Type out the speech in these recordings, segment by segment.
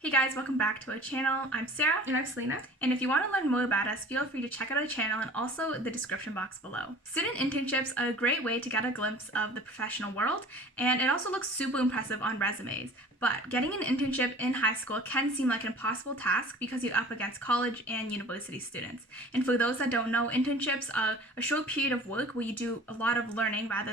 Hey guys, welcome back to our channel. I'm Sarah. And I'm Selena. And if you want to learn more about us, feel free to check out our channel and also the description box below. Student internships are a great way to get a glimpse of the professional world, and it also looks super impressive on resumes. But getting an internship in high school can seem like an impossible task because you're up against college and university students. And for those that don't know, internships are a short period of work where you do a lot of learning rather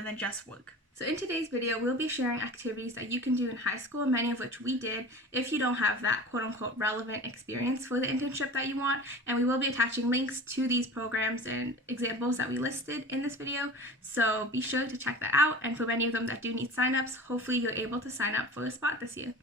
than just work. So in today's video, we'll be sharing activities that you can do in high school, many of which we did if you don't have that quote-unquote relevant experience for the internship that you want. And we will be attaching links to these programs and examples that we listed in this video. So be sure to check that out. And for many of them that do need signups, hopefully you're able to sign up for a spot this year.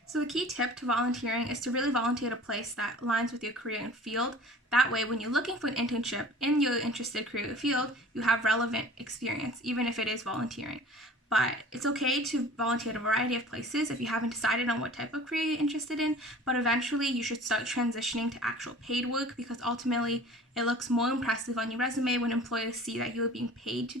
So the key tip to volunteering is to really volunteer at a place that aligns with your career and field. That way, when you're looking for an internship in your interested career or field, you have relevant experience, even if it is volunteering. But it's okay to volunteer at a variety of places if you haven't decided on what type of career you're interested in, but eventually you should start transitioning to actual paid work because ultimately it looks more impressive on your resume when employers see that you're being paid to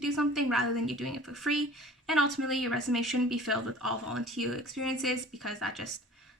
do something rather than you're doing it for free. And ultimately your resume shouldn't be filled with all volunteer experiences because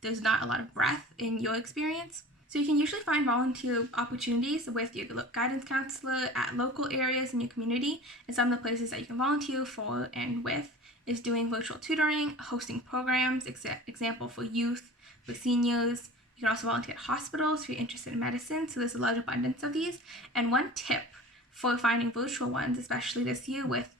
there's not a lot of breadth in your experience. So you can usually find volunteer opportunities with your guidance counselor at local areas in your community, and some of the places that you can volunteer for and with is doing virtual tutoring, hosting programs, example for youth, for seniors. You can also volunteer at hospitals if you're interested in medicine, so there's a large abundance of these. And one tip for finding virtual ones, especially this year with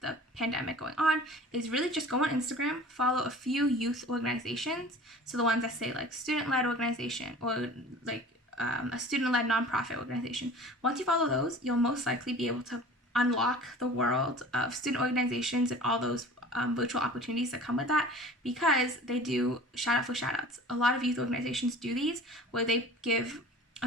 the pandemic going on, is really just go on Instagram, follow a few youth organizations, so the ones that say like student-led organization or like a student-led nonprofit organization. Once you follow those, you'll most likely be able to unlock the world of student organizations and all those virtual opportunities that come with that, because they do shout out for shout outs. A lot of youth organizations do these where they give a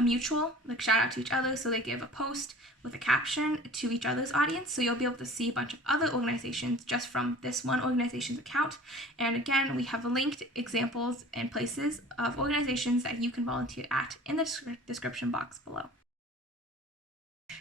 mutual like shout out to each other, so they give a post with a caption to each other's audience, so you'll be able to see a bunch of other organizations just from this one organization's account. And again, we have linked examples and places of organizations that you can volunteer at in the description box below.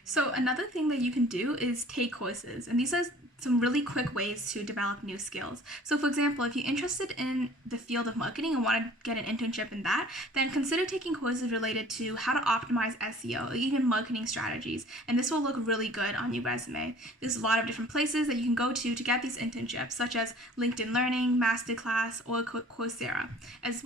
So another thing that you can do is take courses, and these are some really quick ways to develop new skills. So for example, if you're interested in the field of marketing and want to get an internship in that, then consider taking courses related to how to optimize SEO or even marketing strategies, and this will look really good on your resume. There's a lot of different places that you can go to get these internships, such as LinkedIn Learning, Masterclass, or Coursera. As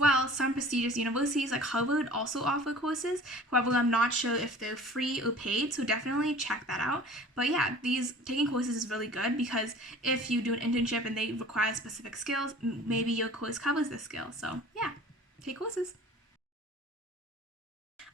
well, some prestigious universities like Harvard also offer courses. However, I'm not sure if they're free or paid, so definitely check that out. But yeah, taking courses is really good because if you do an internship and they require specific skills, maybe your course covers this skill. So yeah, take courses.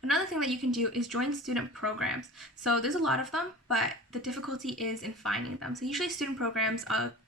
Another thing that you can do is join student programs. So there's a lot of them, but the difficulty is in finding them. So usually student programs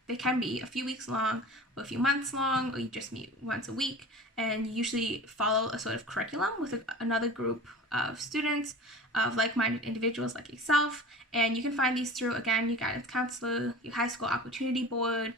they can be a few weeks long or a few months long, or you just meet once a week, and you usually follow a sort of curriculum with another group of students, of like-minded individuals like yourself. And you can find these through, again, your guidance counselor, your high school opportunity board,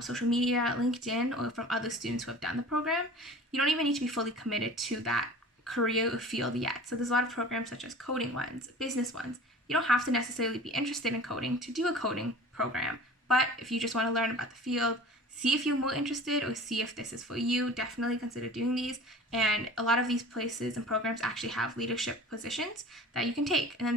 social media, LinkedIn, or from other students who have done the program. You don't even need to be fully committed to that career or field yet. So there's a lot of programs such as coding ones, business ones. You don't have to necessarily be interested in coding to do a coding program, but if you just want to learn about the field, see if you're more interested or see if this is for you, definitely consider doing these. And a lot of these places and programs actually have leadership positions that you can take, and then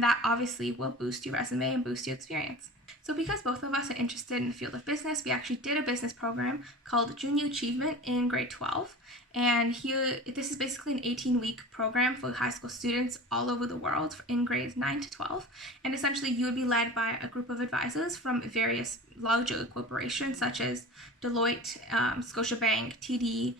that obviously will boost your resume and boost your experience. So because both of us are interested in the field of business, we actually did a business program called Junior Achievement in grade 12. And here, this is basically an 18-week program for high school students all over the world in grades 9 to 12. And essentially, you would be led by a group of advisors from various larger corporations such as Deloitte, Scotiabank, TD,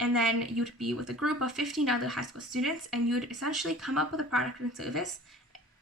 and then you'd be with a group of 15 other high school students, and you'd essentially come up with a product and service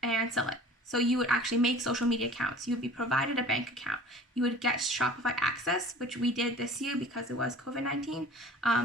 and sell it. So you would actually make social media accounts. You would be provided a bank account. You would get Shopify access, which we did this year because it was COVID-19.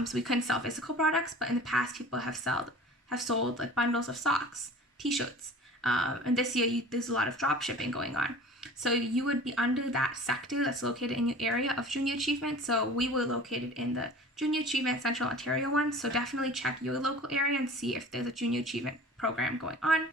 So we couldn't sell physical products, but in the past, people have sold like bundles of socks, t-shirts. And this year, there's a lot of drop shipping going on. So you would be under that sector that's located in your area of Junior Achievement. So we were located in the Junior Achievement Central Ontario one. So definitely check your local area and see if there's a Junior Achievement program going on.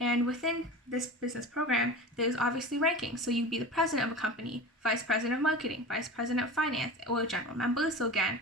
And within this business program, there's obviously ranking. So you'd be the president of a company, vice president of marketing, vice president of finance, or a general member. So again,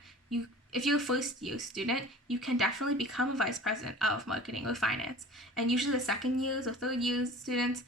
if you're a first year student, you can definitely become a vice president of marketing or finance. And usually the second years or third years students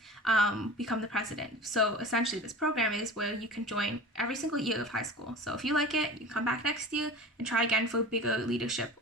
become the president. So essentially this program is where you can join every single year of high school. So if you like it, you come back next year and try again for a bigger leadership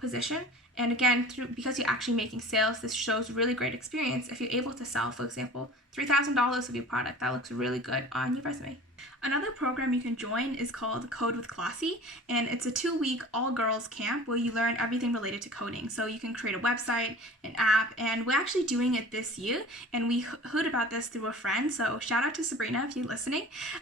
position. And again, because you're actually making sales, this shows really great experience. If you're able to sell, for example, $3,000 of your product, that looks really good on your resume. Another program you can join is called Code with Classy, and it's a 2-week all-girls camp where you learn everything related to coding. So you can create a website, an app, and we're actually doing it this year, and we heard about this through a friend, so shout out to Sabrina if you're listening.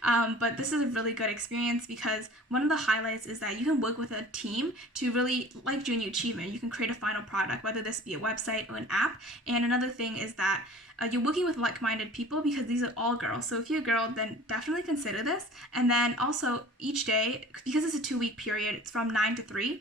But this is a really good experience because one of the highlights is that you can work with a team to really, like junior achievement, you can create a final product, whether this be a website or an app. And another thing is that you're working with like-minded people because these are all girls. So if you're a girl, then definitely consider this. And then also each day, because it's a 2-week period, it's from 9 to 3.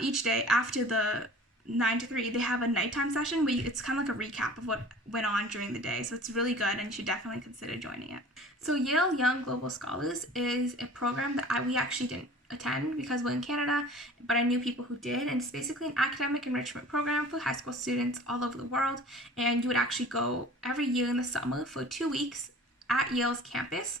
Each day after the 9 to 3, they have a nighttime session where it's kind of like a recap of what went on during the day. So it's really good and you should definitely consider joining it. So Yale Young Global Scholars is a program that we actually didn't attend because we're in Canada, but I knew people who did, and it's basically an academic enrichment program for high school students all over the world, and you would actually go every year in the summer for 2 weeks at Yale's campus.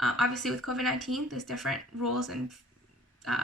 Obviously with COVID-19, there's different rules and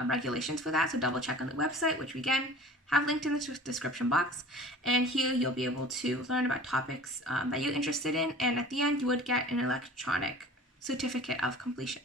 regulations for that, so double check on the website, which we again have linked in the description box. And here you'll be able to learn about topics that you're interested in, and at the end you would get an electronic certificate of completion.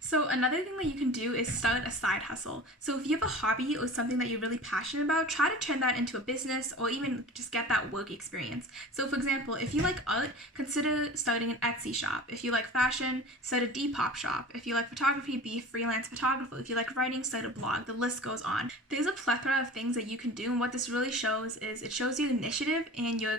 So another thing that you can do is start a side hustle. So if you have a hobby or something that you're really passionate about, try to turn that into a business or even just get that work experience. So for example, if you like art, consider starting an Etsy shop. If you like fashion, start a Depop shop. If you like photography, be a freelance photographer. If you like writing, start a blog. The list goes on. There's a plethora of things that you can do, and what this really shows is it shows you initiative and your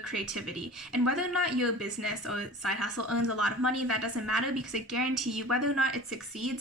creativity. And whether or not your business or side hustle earns a lot of money, that doesn't matter, because I guarantee you whether or not it succeeds,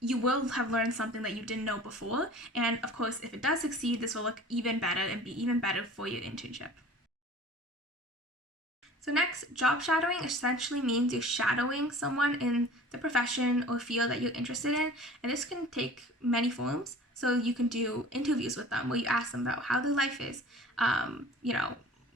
you will have learned something that you didn't know before. And of course, if it does succeed, this will look even better and be even better for your internship. So next, job shadowing essentially means you're shadowing someone in the profession or field that you're interested in, and this can take many forms. So you can do interviews with them where you ask them about how their life is,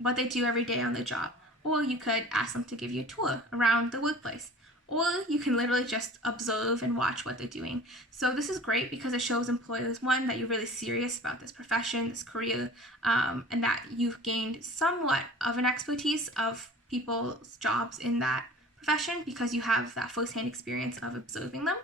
what they do every day on their job, or you could ask them to give you a tour around the workplace. Or you can literally just observe and watch what they're doing. So this is great because it shows employers, one, that you're really serious about this profession, this career, and that you've gained somewhat of an expertise of people's jobs in that profession because you have that firsthand experience of observing them.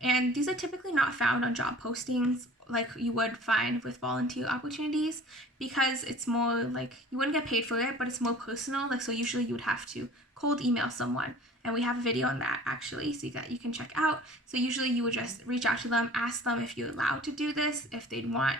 And these are typically not found on job postings like you would find with volunteer opportunities, because it's more like you wouldn't get paid for it, but it's more personal. So usually you would have to cold email someone, and we have a video on that actually, so that you can check out. So usually you would just reach out to them, ask them if you're allowed to do this, if they'd want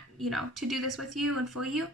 to do this with you and for you,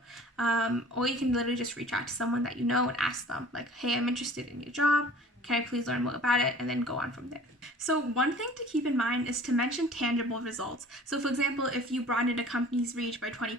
or you can literally just reach out to someone that you know and ask them like, hey, I'm interested in your job, can I please learn more about it, and then go on from there. So one thing to keep in mind is to mention tangible results. So for example, if you broadened a company's reach by 20%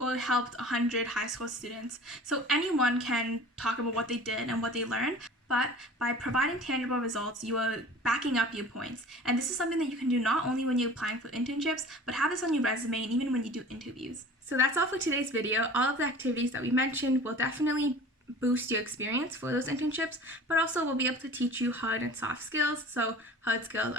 or helped 100 high school students. So anyone can talk about what they did and what they learned, but by providing tangible results, you are backing up your points. And this is something that you can do not only when you're applying for internships, but have this on your resume and even when you do interviews. So that's all for today's video. All of the activities that we mentioned will definitely boost your experience for those internships, but also we'll be able to teach you hard and soft skills. So hard skills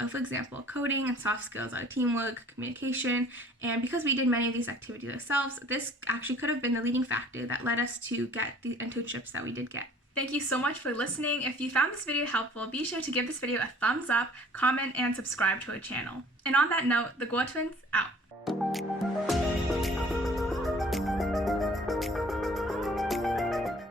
are, for example, coding, and soft skills are teamwork, communication. And because we did many of these activities ourselves, this actually could have been the leading factor that led us to get the internships that we did get. Thank you so much for listening. If you found this video helpful, be sure to give this video a thumbs up, comment, and subscribe to our channel. And on that note, the Gore Twins out.